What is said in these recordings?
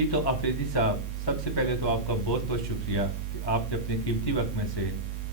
جی تو آفریدی صاحب، سب سے پہلے تو آپ کا بہت بہت شکریہ کہ آپ نے اپنے قیمتی وقت میں سے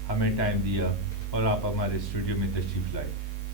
ہمیں ٹائم دیا اور آپ ہمارے اسٹوڈیو میں تشریف لائے.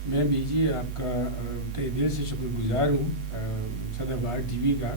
میں بھی جی آپ کا تہ دل سے شکر گزار ہوں صدر بار ٹی وی کا،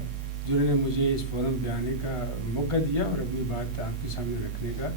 جنہوں نے مجھے اس فورم پہ آنے کا موقع دیا اور اپنی بات آپ کے سامنے رکھنے کا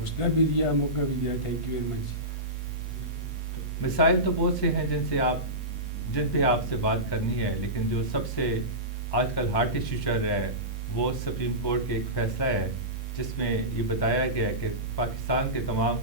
حوصلہ بھی دیا، موقع بھی دیا. Thank you very much. مسائل تو بہت سے ہیں جن پہ آپ سے بات کرنی ہے، لیکن جو سب سے آج کل ہارٹ ایشو چل رہا ہے وہ سپریم کورٹ کے ایک فیصلہ ہے جس میں یہ بتایا گیا ہے کہ پاکستان کے تمام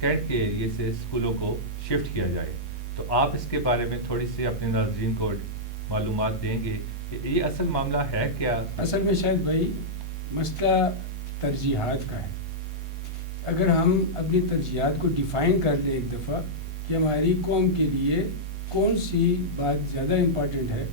کینٹ کے ایریے سے اسکولوں کو شفٹ کیا جائے. تو آپ اس کے بارے میں تھوڑی سی اپنے ناظرین کو معلومات دیں گے کہ یہ اصل معاملہ ہے کیا؟ اصل میں شاید بھائی مسئلہ ترجیحات کا ہے. اگر ہم اپنی ترجیحات کو ڈیفائن کر دیں ایک دفعہ کہ ہماری قوم کے لیے کون سی بات زیادہ امپورٹنٹ ہے،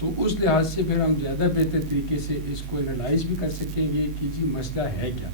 تو اس لحاظ سے پھر ہم زیادہ بہتر طریقے سے اس کو انالائز بھی کر سکیں گے کہ جی مسئلہ ہے کیا.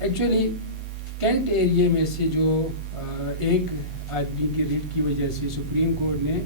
ایکچولی کینٹ ایریے میں سے جو ایک آدمی کی ریٹ کی وجہ سے سپریم کورٹ نے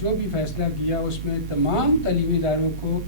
جو بھی فیصلہ کیا اس میں تمام تعلیمی اداروں کو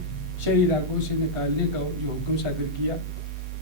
شہری علاقوں سے نکالنے کا جو حکم صادر کیا،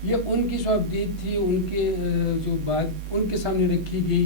یہ ان کی صوابدید تھی، ان کے جو بات ان کے سامنے رکھی گئی.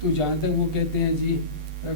تو جہاں تک وہ کہتے ہیں جی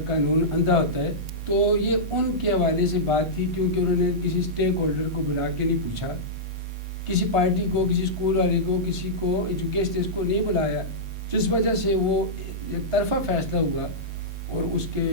قانون اندھا ہوتا ہے، تو یہ ان کے حوالے سے بات تھی، کیونکہ انہوں نے کسی اسٹیک ہولڈر کو بلا کے نہیں پوچھا، کسی پارٹی کو، کسی اسکول والے کو، کسی کو ایجوکیشنسٹ کو نہیں بلایا، جس وجہ سے وہ ایک طرفہ فیصلہ ہوا. اور اس کے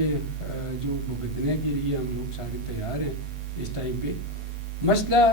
جو بھگتنے کے لیے ہم لوگ سارے تیار ہیں اس ٹائم پہ. مسئلہ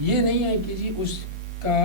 یہ نہیں ہے کہ جی اس کا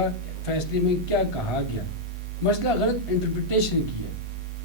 فیصلے میں کیا کہا گیا، مسئلہ غلط انٹرپریٹیشن کی ہے.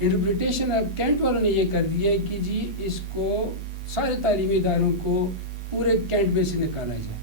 انٹرپریٹیشن اب کینٹ والوں نے یہ کر دیا ہے کہ جی اس کو سارے تعلیمی اداروں کو پورے کینٹ میں سے نکالا جائے.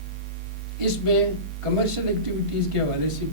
اس میں کمرشل ایکٹیویٹیز کے حوالے سے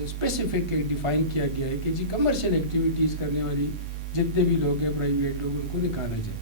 اسپیسیفک ڈیفائن کیا گیا ہے کہ جی کمرشل ایکٹیویٹیز کرنے والی جتنے بھی لوگ ہیں پرائیویٹ لوگ، ان کو نکالا جائے.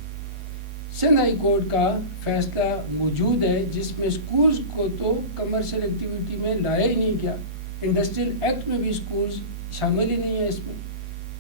سندھ ہائی کورٹ کا فیصلہ موجود ہے جس میں اسکولز کو تو کمرشل ایکٹیویٹی میں لایا ہی نہیں گیا. انڈسٹریل ایکٹ میں بھی اسکولز شامل ہی نہیں ہے اس میں.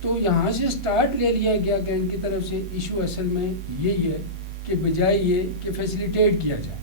تو یہاں سے سٹارٹ لے لیا گیا کینٹ کی طرف سے. ایشو اصل میں یہی ہے کہ بجائے یہ کہ فیسیلیٹیٹ کیا جائے،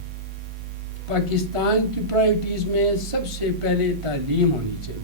پاکستان کی پرائرٹیز میں سب سے پہلے تعلیم ہونی چاہیے.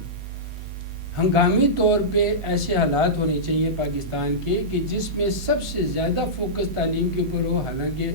ہنگامی طور پہ ایسے حالات ہونے چاہیے پاکستان کے کہ جس میں سب سے زیادہ فوکس تعلیم کے اوپر ہو. حالانکہ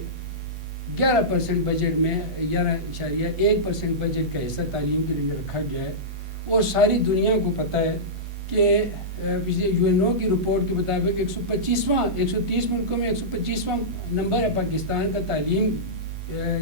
11% بجٹ میں 11.1% بجٹ کا حصہ تعلیم کے لیے رکھا گیا ہے، اور ساری دنیا کو پتہ ہے کہ پچھلے یو این او کی رپورٹ کے مطابق 130 ملکوں میں 125واں نمبر ہے پاکستان کا تعلیم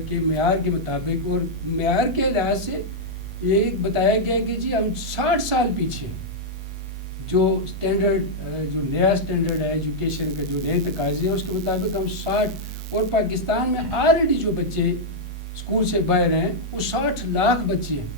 کے معیار کے مطابق. اور معیار کے لحاظ سے یہ بتایا گیا کہ جی ہم 60 سال پیچھے، جو اسٹینڈرڈ جو نیا اسٹینڈرڈ ہے ایجوکیشن کا، جو نئے تقاضے ہیں اس کے مطابق ہم 60. اور پاکستان میں آلریڈی جو بچے اسکول سے باہر ہیں وہ 60 لاکھ بچے ہیں.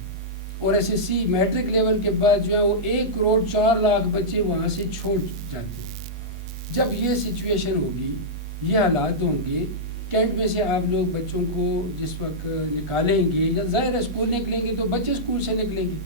اور S S C matric level کے بعد جو ہے وہ 1.4 کروڑ بچے وہاں سے چھوڑ جاتے ہیں. جب یہ سچویشن ہوگی، یہ حالات ہوں گے، کینٹ میں سے آپ لوگ بچوں کو جس وقت نکالیں گے، یا ظاہر ہے اسکول نکلیں گے تو بچے اسکول سے نکلیں گے.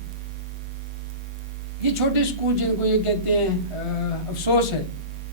یہ چھوٹے اسکول جن کو یہ کہتے ہیں، افسوس ہے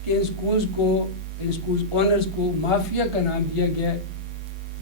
کہ ان اسکولز اونرز کو مافیا کا نام دیا گیا ہے.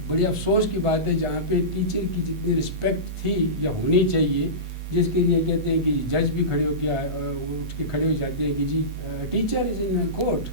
بڑی افسوس کی بات ہے، جہاں پہ ٹیچر کی جتنی رسپیکٹ تھی یا ہونی چاہیے، جس کے لیے کہتے ہیں کہ جج بھی کھڑے ہو کے اٹھ کے کھڑے ہو جاتے ہیں کہ جی ٹیچر از ان کورٹ.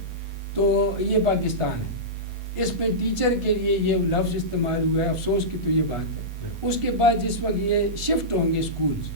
تو یہ پاکستان ہے، اس میں ٹیچر کے لیے یہ لفظ استعمال ہوا ہے. افسوس کی تو یہ بات ہے. اس کے بعد جس وقت یہ شفٹ ہوں گے اسکولز،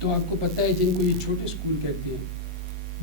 تو آپ کو پتہ ہے جن کو یہ چھوٹے اسکول کہتے ہیں،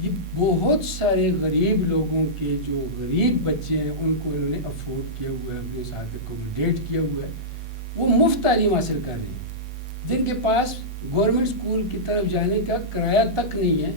یہ بہت سارے غریب لوگوں کے جو غریب بچے ہیں ان کو انہوں نے افورڈ کیا ہوا ہے، اپنے ساتھ اکوموڈیٹ کیا ہوا ہے. وہ مفت تعلیم حاصل کر رہے ہیں، جن کے پاس گورنمنٹ اسکول کی طرف جانے کا کرایہ تک نہیں ہے.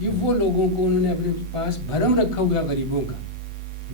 یہ وہ لوگوں کو انہوں نے اپنے پاس بھرم رکھا ہوا ہے، غریبوں کا،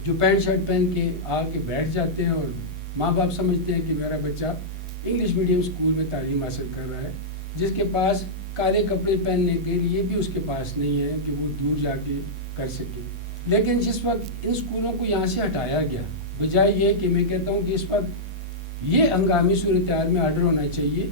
جو پینٹ شرٹ پہن کے آ کے بیٹھ جاتے ہیں، اور ماں باپ سمجھتے ہیں کہ میرا بچہ انگلش میڈیم اسکول میں تعلیم حاصل کر رہا ہے، جس کے پاس کالے کپڑے پہننے کے لیے بھی اس کے پاس نہیں ہے کہ وہ دور جا کے کر سکے. لیکن جس وقت ان اسکولوں کو یہاں سے ہٹایا گیا، بجائے یہ کہ میں کہتا ہوں کہ اس وقت یہ ہنگامی صورتحال میں آرڈر ہونا چاہیے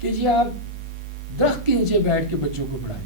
کہ جی آپ درخت کے نیچے بیٹھ کے بچوں کو پڑھائیں.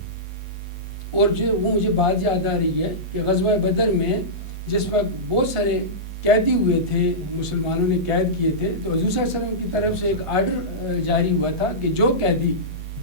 اور جو وہ مجھے بات یاد آ رہی ہے کہ غزوہ بدر میں جس وقت بہت سارے قیدی ہوئے تھے، مسلمانوں نے قید کیے تھے، تو حضور صلی اللہ علیہ وسلم کی طرف سے ایک آرڈر جاری ہوا تھا کہ جو قیدی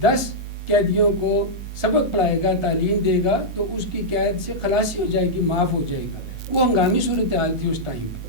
10 قیدیوں کو سبق پڑھائے گا، تعلیم دے گا، تو اس کی قید سے خلاصی ہو جائے گی، معاف ہو جائے گا. وہ ہنگامی صورتحال تھی اس ٹائم پہ.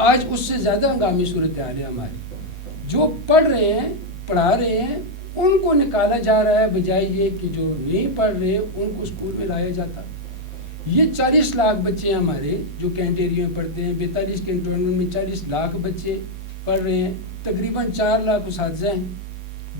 آج اس سے زیادہ ہنگامی صورتحال ہے ہماری. جو پڑھ رہے ہیں، پڑھا رہے ہیں، ان کو نکالا جا رہا ہے، بجائے یہ کہ جو نہیں پڑھ رہے ان کو اسکول میں لایا جاتا. یہ 40 لاکھ بچے ہیں ہمارے جو کینٹ ایریا میں پڑھتے ہیں. 42 کنٹونمنٹ میں 40 لاکھ بچے پڑھ رہے ہیں. تقریباً 4 لاکھ اساتذہ ہیں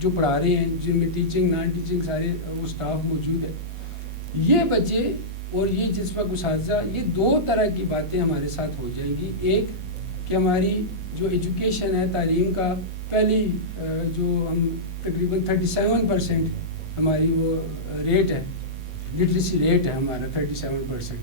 جو پڑھا رہے ہیں، جن میں ٹیچنگ نان ٹیچنگ سارے وہ اسٹاف موجود ہے. یہ بچے اور یہ جس وقت اساتذہ، یہ 2 طرح کی باتیں ہمارے ساتھ ہو جائیں گی. ایک کہ ہماری جو ایجوکیشن ہے، تعلیم کا پہلی جو ہم تقریباً 37% ہماری وہ ریٹ ہے، لٹریسی ریٹ ہے ہمارا 37%.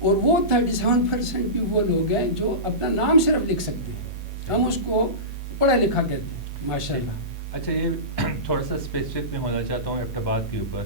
اور وہ 37% بھی وہ لوگ ہیں جو اپنا نام صرف لکھ سکتے ہیں. ہم اس کو پڑھا لکھا کہتے ہیں ماشاء اللہ. اچھا، یہ تھوڑا سا اسپیسیفک میں ہونا چاہتا ہوں ایبٹ آباد کے اوپر.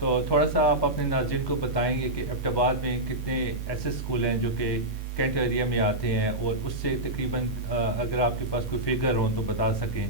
تو تھوڑا سا آپ اپنے ناظرین کو بتائیں گے کہ ایبٹ آباد میں کتنے ایسے اسکول ہیں جو کہ کینٹ ایریا میں آتے ہیں، اور اس سے تقریباً اگر آپ کے پاس کوئی فگر ہوں تو بتا سکیں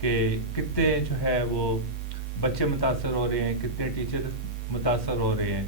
کہ کتنے جو ہے وہ بچے متاثر ہو رہے ہیں، کتنے ٹیچر متاثر ہو رہے ہیں.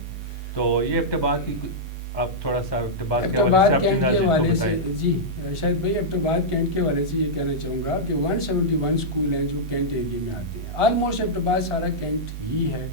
تو یہ ایبٹ آباد کی آپ تھوڑا سا ایبٹ آباد کے حوالے سے جی شاید بھائی ایبٹ آباد کینٹ کے حوالے سے یہ کہنا چاہوں گا کہ 171 اسکول ہیں جو کینٹ ایریا میں آتے ہیں. آلموسٹ ایبٹ آباد سارا کینٹ ہی ہے.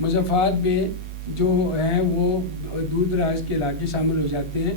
مضافات میں جو ہیں وہ دور دراز کے علاقے شامل ہو جاتے ہیں.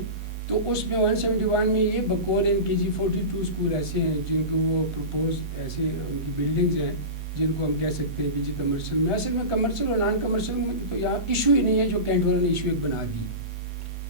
تو اس میں 171 میں یہ بقول ان کی جی 42 اسکول ایسے ہیں جن کو وہ پروپوز ایسے ان کی بلڈنگز ہیں جن کو ہم کہہ سکتے ہیں کہ جی کمرشل میں. اصل میں کمرشل اور نان کمرشل میں تو یہاں ایشو ہی نہیں ہے جو کینٹ والوں نے ایشو ایک بنا دی.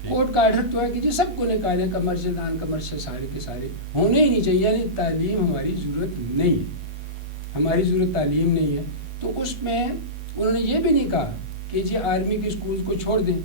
کورٹ کا آرڈر تو ہے کہ جی سب کو نکالیں، کمرشل نان کمرشل سارے کے سارے ہونے ہی نہیں چاہیے. یعنی تعلیم ہماری ضرورت نہیں ہے، ہماری ضرورت تعلیم نہیں ہے. تو اس میں انہوں نے یہ بھی نہیں کہا کہ جی آرمی کے اسکولز کو چھوڑ دیں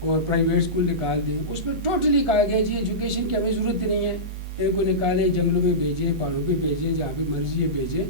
اور پرائیویٹ اسکول نکال دیں. اس میں ٹوٹلی کہا گیا جی ایجوکیشن کی ہمیں ضرورت نہیں ہے، ان کو نکالیں، جنگلوں میں بھیجیں، پہاڑوں پہ بھیجیں، جہاں پہ مرضی ہے بھیجیں.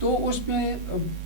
تو اس میں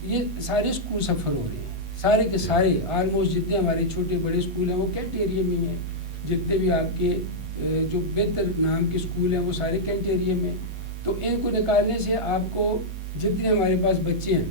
یہ سارے اسکول سفر ہو رہے ہیں، سارے کے سارے. آلموسٹ جتنے ہمارے چھوٹے بڑے اسکول ہیں وہ کینٹ ایریا میں ہیں. جتنے بھی آپ کے جو بہتر نام کے اسکول ہیں وہ سارے کینٹ ایریا میں. تو ان کو نکالنے سے آپ کو جتنے ہمارے پاس بچے ہیں،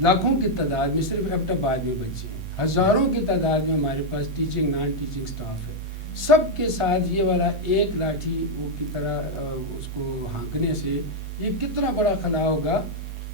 لاکھوں کی تعداد میں صرف ایبٹ آباد میں بچے ہیں، ہزاروں کی تعداد میں ہمارے پاس ٹیچنگ نان ٹیچنگ سٹاف ہے. سب کے ساتھ یہ والا ایک لاٹھی وہ کی طرح اس کو ہانکنے سے یہ کتنا بڑا خلا ہوگا.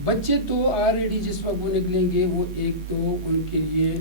بچے تو آلریڈی جس وقت وہ نکلیں گے وہ ایک تو ان کے لیے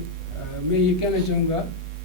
میں یہ کہنا چاہوں گا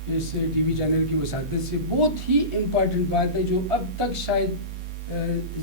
اس ٹی وی چینل کی وساطت سے بہت ہی امپارٹنٹ بات ہے جو اب تک شاید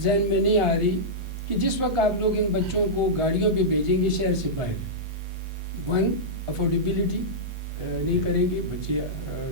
ذہن میں نہیں آ رہی کہ جس وقت آپ لوگ ان بچوں کو گاڑیوں پہ بھیجیں گے شہر سے باہر، 1 افورڈیبلٹی نہیں کریں گے، بچے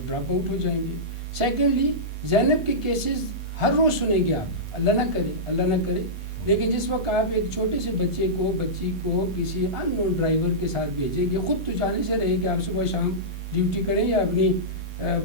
ڈراپ آؤٹ ہو جائیں گے. سیکنڈلی زینب کے کیسز ہر روز سنیں گے آپ، اللہ نہ کرے اللہ نہ کرے. لیکن جس وقت آپ ایک چھوٹے سے بچے کو بچی کو کسی ان نون ڈرائیور کے ساتھ بھیجیں گے، خود تو جانے سے رہے کہ آپ صبح شام ڈیوٹی کریں یا اپنی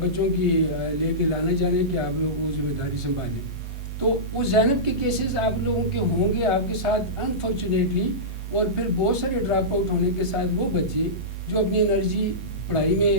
بچوں کی لے کے لانا جانے کہ آپ لوگ وہ ذمہ داری سنبھالیں. تو وہ زینب کے کیسز آپ لوگوں کے ہوں گے آپ کے ساتھ انفارچونیٹلی. اور پھر بہت سارے ڈراپ آؤٹ ہونے کے ساتھ وہ بچے جو اپنی انرجی پڑھائی میں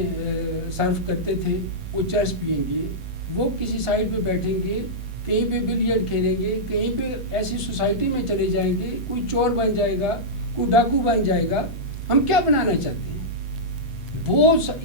صرف کرتے تھے وہ چرس پئیں گے، وہ کسی سائڈ پہ بیٹھیں گے، کہیں پہ بلیئرڈ کھیلیں گے، کہیں پہ ایسی سوسائٹی میں چلے جائیں گے، کوئی چور بن جائے گا، کوئی ڈاکو بن جائے گا. ہم کیا بنانا چاہتے ہیں؟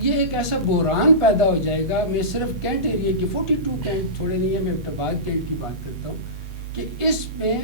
یہ ایک ایسا بحران پیدا ہو جائے گا. میں صرف کینٹ ایریا کی 42 کینٹ تھوڑے نہیں ہے، میں ایبٹ آباد کینٹ کی بات کرتا ہوں کہ اس میں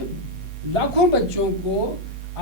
لاکھوں بچوں کو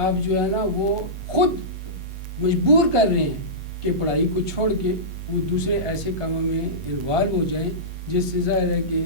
آپ جو ہے نا وہ خود مجبور کر رہے ہیں کہ پڑھائی کو چھوڑ کے وہ دوسرے ایسے کاموں میں انوالو ہو جائیں جس سے ظاہر ہے کہ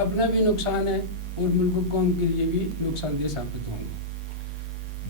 اپنا بھی نقصان ہے اور ملک و قوم کے لیے بھی نقصان دہ ثابت ہوں گے.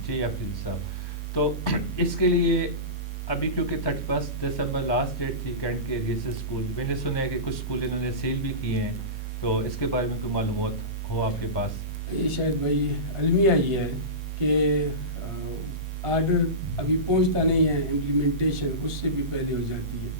جی حفیظ صاحب، تو اس کے لیے ابھی کیونکہ 31 دسمبر لاسٹ ڈیٹ تھی کینٹ کے ایریا سے اسکول، میں نے سنا ہے کہ کچھ اسکول انہوں نے سیل بھی کیے ہیں، تو اس کے بارے میں کوئی معلومات ہو آپ کے پاس؟ یہ شاید بھائی المیہ یہ ہے کہ آرڈر ابھی پہنچتا نہیں ہے، امپلیمنٹیشن اس سے بھی پہلے ہو جاتی ہے.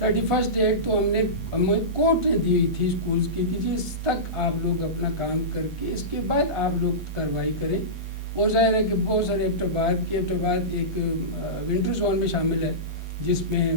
31 ڈیٹ تو ہمیں کورٹ نے دی ہوئی تھی اسکولس کی کہ اس تک آپ لوگ اپنا کام کر کے اس کے بعد آپ لوگ کارروائی کریں. اور ظاہر ہے کہ بہت سارے ایبٹ آباد ایک ونٹر زون میں شامل ہے جس میں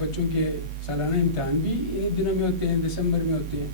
بچوں کے سالانہ امتحان بھی ان دنوں میں ہوتے ہیں، دسمبر میں ہوتے ہیں.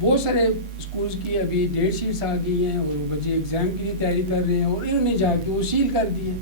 بہت سارے اسکولس کی ابھی ڈیٹ شیٹس آ گئی ہیں اور وہ بچے ایگزام کے لیے تیاری کر رہے ہیں اور انہوں نے جا کے وہ سیل کر دیے.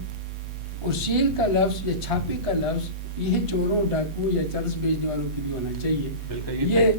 اور سیل کا لفظ یا چھاپے کا لفظ یہ چوروں ڈاکو یا چرس بیچنے والوں کے لیے ہونا چاہیے. یہ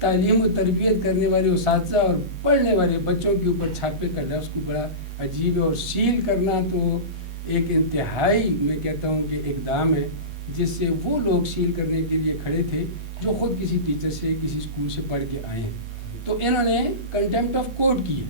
تعلیم و تربیت کرنے والے اساتذہ اور پڑھنے والے بچوں کے اوپر چھاپے کا لفظ کو بڑا عجیب ہے. اور سیل کرنا تو ایک انتہائی میں کہتا ہوں کہ اقدام ہے جس سے وہ لوگ سیل کرنے کے لیے کھڑے تھے جو خود کسی ٹیچر سے کسی اسکول سے پڑھ کے آئے ہیں. تو انہوں نے کنٹمپٹ آف کورٹ کی ہے.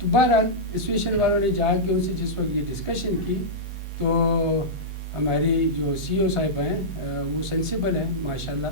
تو بہرحال ایسوسیشن والوں نے جا کے ان سے جس وقت یہ ڈسکشن کی تو ہماری جو سی او صاحب ہیں وہ سینسیبل ہیں ماشاءاللہ.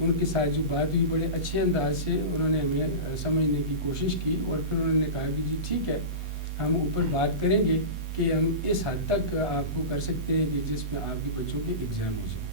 ان کے ساتھ جو بات ہوئی بڑے اچھے انداز سے انہوں نے ہمیں سمجھنے کی کوشش کی اور پھر انہوں نے کہا کہ جی ٹھیک ہے ہم اوپر بات کریں گے کہ ہم اس حد تک آپ کو کر سکتے ہیں کہ جس میں آپ کے بچوں کے ایگزام ہو جائیں.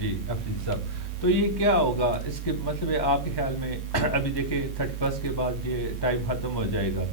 جی حفیظ صاحب تو یہ کیا ہوگا اس کے مطلب ہے آپ کے خیال میں ابھی دیکھیں 31 کے بعد یہ ٹائم ختم ہو جائے گا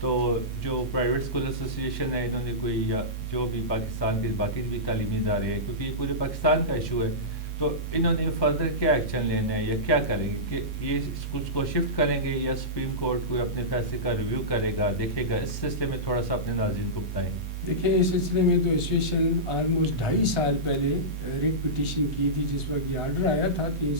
تو جو پرائیویٹ اسکول ایسوسیشن ہے انہوں نے کوئی یا جو بھی پاکستان کے باقی بھی تعلیمی ادارے ہیں کیونکہ یہ پورے پاکستان کا ایشو ہے تو انہوں نے فردر کیا ایکشن لینا ہے یا کیا کریں گے کہ یہ اسکولس کو شفٹ کریں گے یا سپریم کورٹ کو اپنے فیصلے کا ریویو کرے گا دیکھے گا. اس سلسلے میں تھوڑا سا اپنے ناظرین کو بتائیں. دیکھیں اس سلسلے میں تو ایسوسیشن آلموسٹ 2.5 سال پہلے ریٹ پٹیشن کی تھی. جس وقت یہ آرڈر آیا تھا 3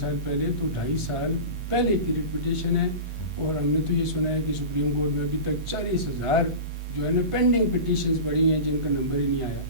سال پہلے تو 2.5 سال پہلے کی ریٹ پٹیشن ہے. اور ہم نے تو یہ سنا ہے کہ سپریم کورٹ میں ابھی تک 40,000 جو ہے نا پینڈنگ پٹیشنز پڑی ہیں جن کا نمبر ہی نہیں آیا.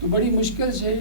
تو بڑی مشکل سے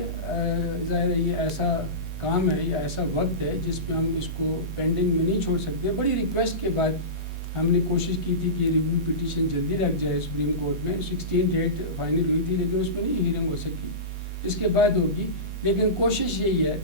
ظاہر ہے یہ ایسا کام ہے یا ایسا وقت ہے جس میں ہم اس کو پینڈنگ میں نہیں چھوڑ سکتے. بڑی ریکویسٹ کے بعد ہم نے کوشش کی تھی کہ ریویو پٹیشن جلدی لگ جائے سپریم کورٹ میں. 16 ڈیٹ فائنل ہوئی تھی لیکن اس میں نہیں ہیئرنگ ہو سکی. اس کے بعد ہوگی لیکن کوشش یہی ہے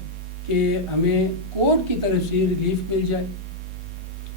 کہ ہمیں کورٹ کی طرف سے ریلیف مل جائے.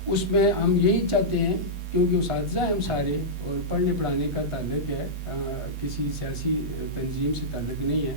اس میں ہم یہی چاہتے ہیں کیونکہ اساتذہ ہم سارے اور پڑھنے پڑھانے کا تعلق ہے کسی سیاسی تنظیم سے تعلق نہیں ہے.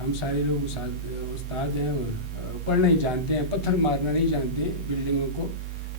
ہم سارے لوگ استاد ہیں اور پڑھنا ہی جانتے ہیں پتھر مارنا نہیں جانتے بلڈنگوں کو.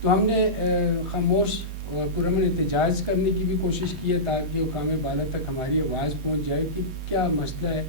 تو ہم نے خاموش اور پرامن احتجاج کرنے کی بھی کوشش کی ہے تاکہ حکام بالا تک ہماری آواز پہنچ جائے کہ کیا مسئلہ ہے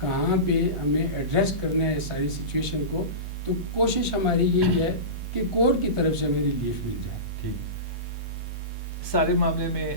کہاں پہ ہمیں ایڈریس کرنا ہے اس ساری سچویشن کو. تو کوشش ہماری یہی ہے کہ کورٹ کی طرف سے ہمیں ریلیف مل جائے. ٹھیک سارے معاملے میں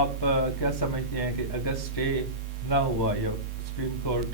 آپ کیا سمجھتے ہیں کہ اگر اسٹے نہ ہوا یا سپریم کورٹ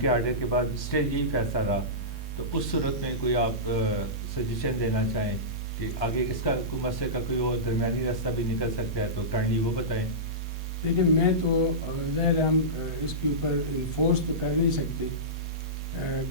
کے آرڈر کے بعد اسٹے یہی فیصلہ رہا تو اس صورت میں کوئی آپ سجیشن دینا چاہیں کہ آگے اس کا کوئی مسئلے کا کوئی اور درمیانی راستہ بھی نکل سکتا ہے تو کائنڈلی وہ بتائیں. لیکن میں تو ظاہر ہم اس کے اوپر انفورس تو کر نہیں سکتے.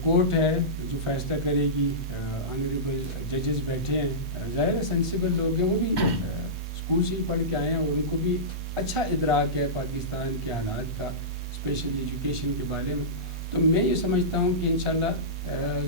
کورٹ ہے جو فیصلہ کرے گی. آنریبل ججز بیٹھے ہیں ظاہر سینسیبل لوگ ہیں وہ بھی اسکول سے ہی پڑھ کے آئے ہیں اور ان کو بھی اچھا ادراک ہے پاکستان کے حالات کا اسپیشلی ایجوکیشن کے بارے میں. تو میں یہ سمجھتا ہوں کہ انشاءاللہ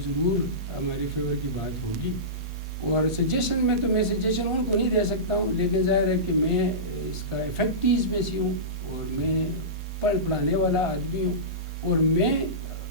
ضرور ہمارے فیور کی بات ہوگی. اور سجیشن میں تو میں سجیشن ان کو نہیں دے سکتا ہوں لیکن ظاہر ہے کہ میں اس کا افیکٹیز میں سے ہوں اور میں پڑھانے والا آدمی ہوں اور میں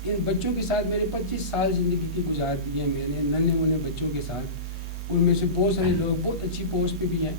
ان بچوں کے ساتھ میرے 25 سال زندگی کی گزار دی ہیں میں نے ننھے منے بچوں کے ساتھ. ان میں سے بہت سارے لوگ بہت اچھی پوسٹ پہ بھی ہیں.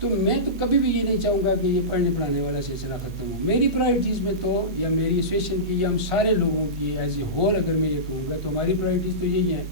تو میں تو کبھی بھی یہ نہیں چاہوں گا کہ یہ پڑھنے پڑھانے والا سلسلہ ختم ہو. میری پرائرٹیز میں تو یا میری ایسوسیشن کی یا ہم سارے لوگوں کی ایز اے ہول اگر میں یہ کہوں گا تو ہماری پرائرٹیز تو یہی ہیں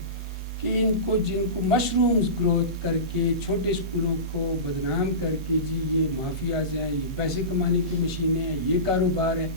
کہ ان کو جن کو مشرومز گروتھ کر کے چھوٹے اسکولوں کو بدنام کر کے جی یہ مافیاز ہیں یہ پیسے کمانے کی مشینیں ہیں یہ کاروبار ہیں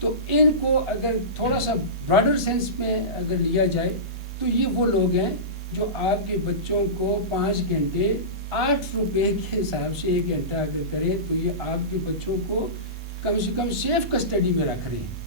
تو ان کو اگر تھوڑا سا براڈر سینس میں اگر لیا جائے تو یہ وہ لوگ ہیں جو آپ کے بچوں کو 5 گھنٹے 8 روپے کے حساب سے 1 گھنٹہ اگر کریں تو یہ آپ کے بچوں کو کم سے کم سیف کسٹڈی میں رکھ رہے ہیں.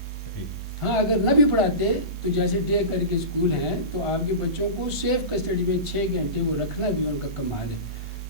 ہاں اگر نہ بھی پڑھاتے تو جیسے ڈے کر کے اسکول ہیں تو آپ کے بچوں کو سیف کسٹڈی میں 6 گھنٹے وہ رکھنا بھی ان کا کمال ہے.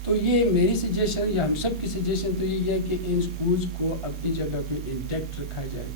تو یہ میری سجیشن یا ہم سب کی سجیشن تو یہ ہے کہ ان اسکولس کو اپنی جگہ پہ انٹیکٹ رکھا جائے.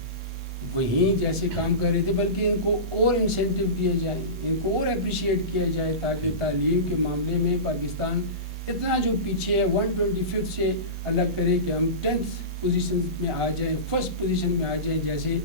وہیں جیسے کام کر رہے تھے بلکہ ان کو اور انسینٹیو دیے جائیں ان کو اور اپریشیٹ کیا جائے تاکہ تعلیم کے معاملے میں پاکستان اتنا جو پیچھے ہے 125 سے الگ کرے کہ ہم 10th پوزیشن میں آ جائیں 1st پوزیشن میں آ جائیں. جیسے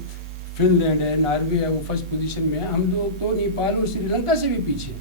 فن لینڈ ہے ناروے ہے وہ 1st پوزیشن میں ہے. ہم لوگ تو نیپال اور سری لنکا سے بھی پیچھے.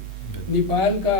نیپال کا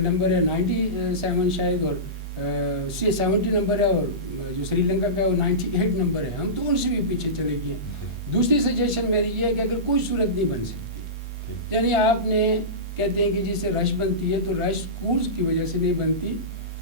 نمبر ہے 97 شاید اور 70 نمبر ہے اور جو سری لنکا کا ہے وہ 98 نمبر ہے. ہم تو ان سے بھی پیچھے چلے گئے. دوسری سجیشن میری یہ ہے کہ اگر کوئی صورت نہیں بن سکتی یعنی آپ نے کہتے ہیں کہ جس سے رش بنتی ہے، تو رش اسکولس کی وجہ سے نہیں بنتی،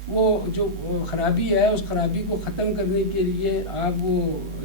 وہ جو خرابی ہے اس خرابی کو ختم کرنے کے لیے آپ وہ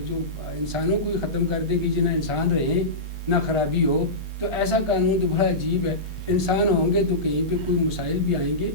جو انسانوں کو ہی ختم کر دیں کہ جنہیں انسان رہیں نہ خرابی ہو، تو ایسا قانون تو بڑا عجیب ہے. انسان ہوں گے تو کہیں پہ کوئی مسائل بھی آئیں گے،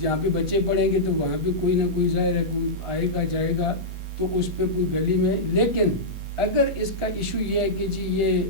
جہاں پہ بچے پڑھیں گے تو وہاں پہ کوئی نہ کوئی ظاہر ہے کوئی آئے گا جائے گا، تو اس پہ کوئی گلی میں. لیکن اگر اس کا ایشو یہ ہے کہ جی یہ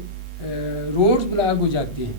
روڈز بلاک ہو جاتے ہیں،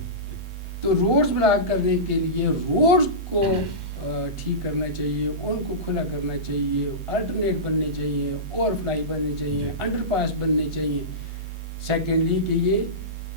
تو روڈز بلاک کرنے کے لیے روڈز کو ٹھیک کرنا چاہیے، ان کو کھلا کرنا چاہیے، الٹرنیٹ بننے چاہیے، اوور فلائی بننے چاہیے، انڈر پاس بننے چاہیے. سیکنڈلی کہ یہ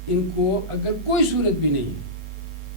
ان کو اگر کوئی صورت بھی نہیں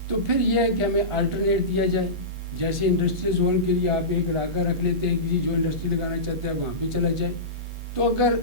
تو پھر یہ ہے کہ ہمیں الٹرنیٹ دیا جائے. جیسے انڈسٹریل زون کے لیے آپ ایک علاقہ رکھ لیتے ہیں کہ جی جو انڈسٹری لگانا چاہتا ہے وہاں پہ چلا جائے. تو اگر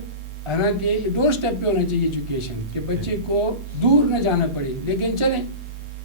حالانکہ ڈور اسٹیپ پہ ہونا چاہیے ایجوکیشن، کہ بچے کو دور نہ جانا پڑے، لیکن چلیں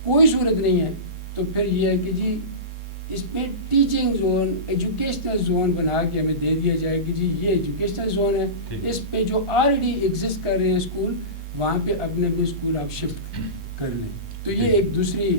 کوئی صورت نہیں ہے تو پھر یہ ہے کہ جی اس میں ٹیچنگ زون، ایجوکیشنل زون بنا کے ہمیں دے دیا جائے کہ جی یہ ایجوکیشنل زون ہے، اس پہ جو آلریڈی ایگزسٹ کر رہے ہیں اسکول وہاں پہ اپنے اپنے اسکول آپ شفٹ کر لیں. تو یہ ایک دوسری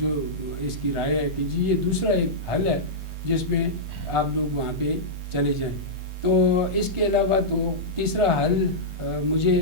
جو اس کی رائے ہے کہ جی یہ دوسرا ایک حل ہے جس میں آپ لوگ وہاں پہ چلے جائیں. تو اس کے علاوہ تو تیسرا حل مجھے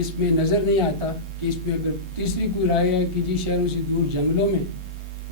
اس میں نظر نہیں آتا کہ اس میں اگر تیسری کوئی رائے ہے کہ جی شہروں سے دور جنگلوں میں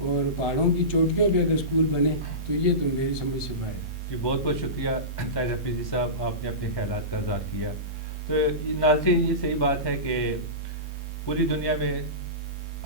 اور پہاڑوں کی چوٹیوں پہ اگر اسکول بنے تو یہ تو میری سمجھ سے باہر ہے. جی بہت بہت شکریہ طاہر افریدی صاحب، آپ نے اپنے خیالات کا اظہار کیا. تو ناظرین یہ صحیح بات ہے کہ پوری دنیا میں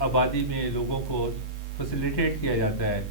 آبادی میں لوگوں کو فیسیلیٹیٹ کیا جاتا ہے،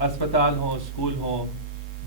اسپتال ہوں، اسکول ہوں،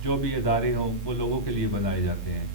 جو بھی ادارے ہوں وہ لوگوں کے لیے بنائے جاتے ہیں.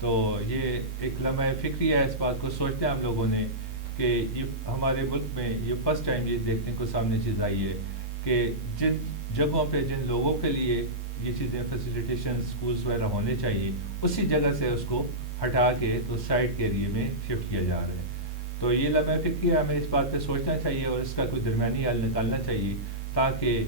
تو یہ ایک لمحہ فکری ہے، اس بات کو سوچتے ہیں ہم لوگوں نے کہ یہ ہمارے ملک میں یہ فرسٹ ٹائم یہ دیکھنے کو سامنے چیز آئی ہے کہ جن جگہوں پہ جن لوگوں کے لیے یہ چیزیں فیسیلیٹیشن اسکولس وغیرہ ہونے چاہیے اسی جگہ سے اس کو ہٹا کے تو سائڈ کے ایریے میں شفٹ کیا جا رہا ہے. تو یہ لمحہ فکری ہے، ہمیں اس بات پہ سوچنا چاہیے اور اس کا کوئی درمیانی حل نکالنا چاہیے تاکہ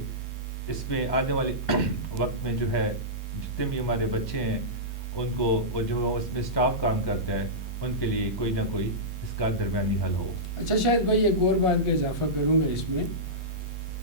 اس میں آنے والے وقت میں جو ہے جتنے بھی ہمارے بچے ہیں ان کو اور جو اس میں اسٹاف کام کرتا ہے ان کے لیے کوئی نہ کوئی اس کا درمیانی حل ہو. اچھا شاید بھائی ایک اور بات کا اضافہ کروں گا اس میں،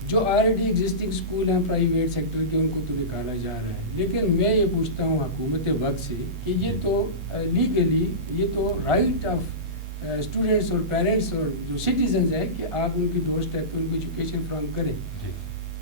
جو آلریڈی ایگزسٹنگ اسکول ہیں پرائیویٹ سیکٹر کے ان کو تو نکالا جا رہا ہے، لیکن میں یہ پوچھتا ہوں حکومت وقت سے کہ یہ تو لیگلی یہ تو رائٹ آف اسٹوڈنٹس اور پیرنٹس اور جو سٹیزنز ہے کہ آپ ان کی ڈور اسٹیپ پہ ان کو ایجوکیشن فراہم کریں.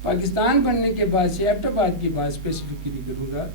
پاکستان بننے کے بعد سے ایبٹ آباد کی بات اسپیسیفکلی کروں گا،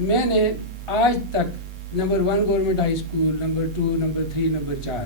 میں نے آج تک number 1 government high school, number 2، number 3، number 4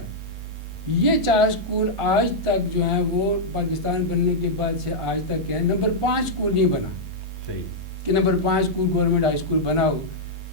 یہ 4 اسکول آج تک جو ہیں وہ پاکستان بننے کے بعد سے آج تک ہیں. نمبر 5 اسکول نہیں بنا کہ number 5 school government high school بنا ہو.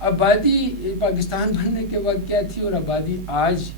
آبادی پاکستان بننے کے بعد کیا تھی اور آبادی آج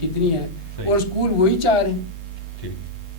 کتنی ہے، اور اسکول وہی 4 ہیں.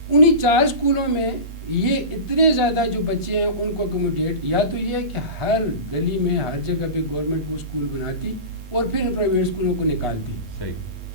انہی 4 اسکولوں میں یہ اتنے زیادہ جو بچے ہیں ان کو اکوموڈیٹ، یا تو یہ ہے کہ ہر گلی میں ہر جگہ پہ گورنمنٹ وہ اسکول بناتی اور پھر پرائیویٹ اسکولوں کو نکالتی.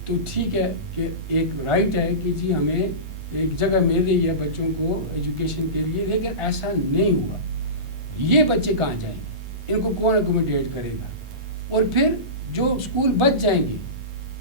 تو ٹھیک ہے کہ ایک رائٹ ہے کہ جی ہمیں ایک جگہ مل رہی ہے بچوں کو ایجوکیشن کے لیے، لیکن ایسا نہیں ہوا. یہ بچے کہاں جائیں گے، ان کو کون اکوموڈیٹ کرے گا؟ اور پھر جو اسکول بچ جائیں گے،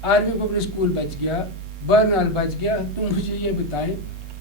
آرمی پبلک اسکول بچ گیا، برنال بچ گیا، تو مجھے یہ بتائیں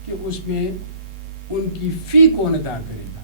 کہ اس میں ان کی فی کون ادا کرے گا؟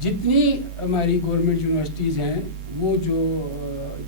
جتنی ہماری گورنمنٹ یونیورسٹیز ہیں وہ جو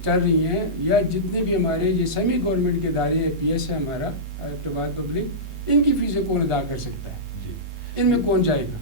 چل رہی ہیں، یا جتنے بھی ہمارے یہ سیمی گورنمنٹ کے ادارے ہیں، پی ایس ہے ہمارا ارتباط پبلک، ان کی فیسیں کون ادا کر سکتا ہے؟ ان میں کون جائے گا؟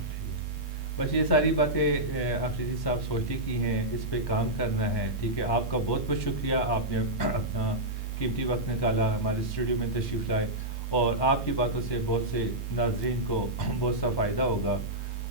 بس یہ ساری باتیں افریدی صاحب سوچی کی ہیں، اس پہ کام کرنا ہے. ٹھیک ہے، آپ کا بہت بہت شکریہ، آپ نے اپنا قیمتی وقت نکالا، ہمارے اسٹوڈیو میں تشریف لائے، اور آپ کی باتوں سے بہت سے ناظرین کو بہت سا فائدہ ہوگا.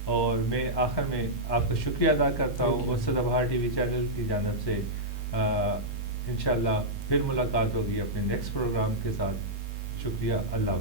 اور میں آخر میں آپ کا شکریہ ادا کرتا ہوں، اور سدا بہار ٹی وی چینل کی جانب سے انشاءاللہ پھر ملاقات ہوگی اپنے نیکسٹ پروگرام کے ساتھ. شکریہ، اللہ حافظ.